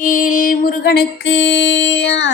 முருகனுக்கு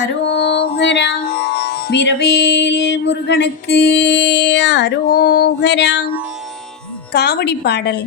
அரோகரா. விரவேல் முருகனுக்கு அரோகரா. காவடி பாடல்.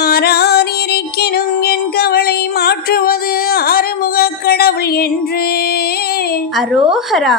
ஆறார் இருக்கினும் என் கவலை மாற்றுவது ஆறுமுக கடவுள் என்று அரோகரா.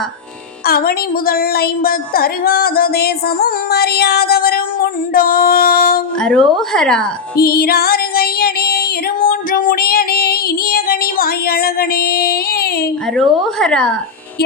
அவனி முதல் 50 அருகாத தேசமும் அறியாதவரும் உண்டோ அரோகரா. ஈராறு கையனே 2 முடியனே இனிய கனிவாய் அழகனே அரோகரா.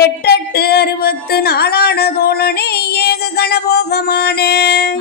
8 64 தோழனே ஏக கணபோகமான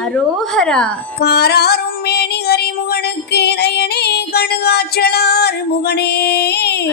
அரோகரா. காராரும் மேனிகரி முகனுக்கு இளையனே கணுகாச்சலாறு முகனே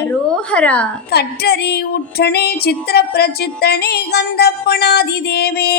அரோகரா. கற்றறி உற்றனே சித்திர பிரச்சித்தனே கந்தப்பனாதி தேவே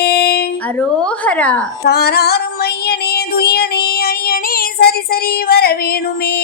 அரோகரா. தாராரும் ஐயனே துய்யனே ஐயனே சரி சரி வர வேணுமே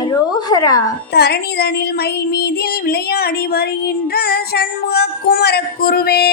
அரோகரா. தரணிதனில் மயில் மீதில் விளையாடி வருகின்ற சண்முக குமரக்குருவே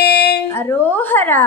அரோகரா.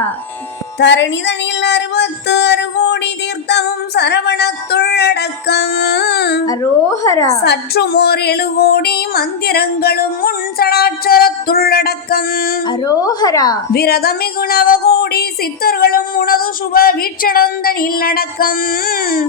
தரணிதனில் 66 கோடி தீர்த்தமும் சரவணத்துள்ளடக்கம் அரோகரா. சற்றுமோர் 7 கோடி மந்திரங்களும் முன் சடாட்சரத்துள்ளடக்கம் அரோகரா. விரதமிகு 9 கோடி சித்தர்களும் உனது சுப வீட்சடந்தனில் அடக்கம்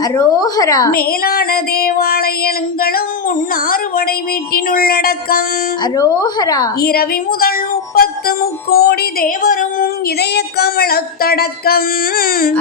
அரோகரா. மேலான தேவாலயங்களும் 6 படை வீட்டினுள்ளடக்கம் அரோகரா. இரவி முதல் 30 முக்கோடி தேவரும் உன் இதய கமலத்தடக்கம்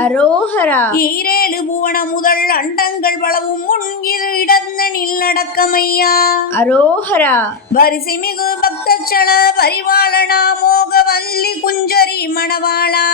அரோகரா. 7 புவன முதல் அண்டங்கள் பலவும் முன் இரு இடந்தனில் அடக்கமையா அரோகரா. வரிசை மிகு பக்தச்சல பரிவாளனா மோக வல்லி குஞ்சரி மணவாளா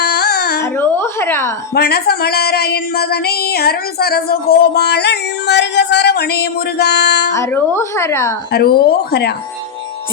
அரோகரா. வனசமலராயன் மதனை அருள் சரச கோபாலன் மருக சரவணே முருகா அரோகரா அரோகரா.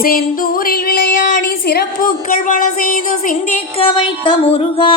செந்தூரில் விளையாடி சிறப்புக்கள் பல செய்து சிந்திக்க வைத்த முருகா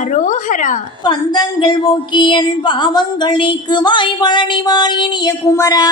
அரோகரா. பந்தங்கள் போக்கி என் பாவங்கள் நீக்குவாய் பழனிவாள் இனிய குமரா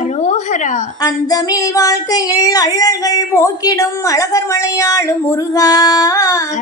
அரோகரா. அந்தமில் வாழ்க்கையில் அள்ளல்கள் போக்கிடும் அழகர் மலையாளும் முருகா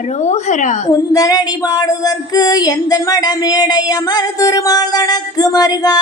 அரோகரா. உந்தரடி பாடுவதற்கு எந்த மடமேடை அமர் திருமால் தனக்கு மருகா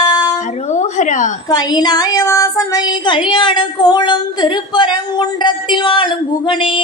அரோகரா. கைலாய வாசன்மையில் கல்யாண கோலம் திருப்பரங்குன்றத்தில் வாழும் குகனே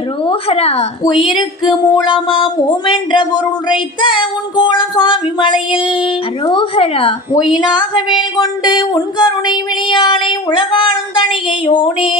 அரோகரா. உயிருக்கு மூலமா ஓமென்ற பொருள் உரைத்த உன் கோலம் சுவாமி மலையில் அரோகரா. ஒயிலாக வேல் கொண்டு உன் கருணை விழியாலை உலகாளும் தணிகையோனே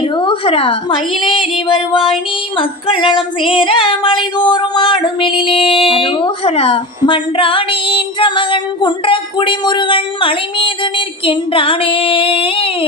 அரோகரா. மயிலேறி வருவாய் நீ மக்கள் நலம் சேர மலைதோறும் ஆடும் எழிலே அரோகரா. மன்றாடி என்ற மகன் குன்றக்குடி முருகன் மலை மீது நிற்கின்றானே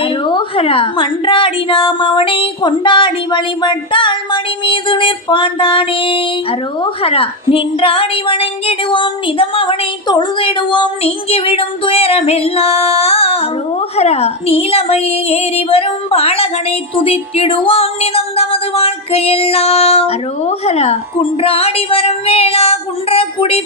அரோகரா. மன்றாடி நாம் அவனை கொண்டாடி வழிபட்டால் மணி மீது நிற்பான்தானே அரோகரா. நின்றாடி வணங்கிடுவோம் நிதம் அவனை தொழுதிடுவோம் நீங்கிவிடும் துயரமெல்லாம் அரோகரா. நீலமயில் ஏறி வரும் பாலகனை துதித்திடுவோம் நிதம் தமது வாழ்க்கையெல்லாம் அரோகரா. குன்றாடி வரும் வேளா குன்றக்குடி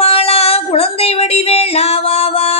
பாலா குழந்தை வடி வேளாவாவா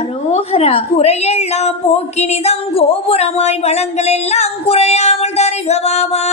அரோகரா. குறையெல்லாம் போக்கி நிதம் கோபுரமாய் வளங்கள் எல்லாம் குறையாமல் தருகவாவா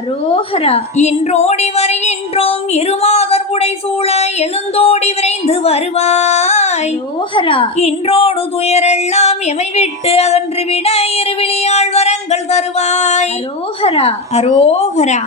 அரோகரா. இன்றோடி வருகின்றோம் இருமாதர் புடை சூழ எழுந்தோடி விரைந்து வருவாய் அரோகரா. இன்றோடு துயரெல்லாம் எமை விட்டு அகன்றுவிட இருவிழியாள் வரங்கள் தருவாய் அரோகரா அரோகரா.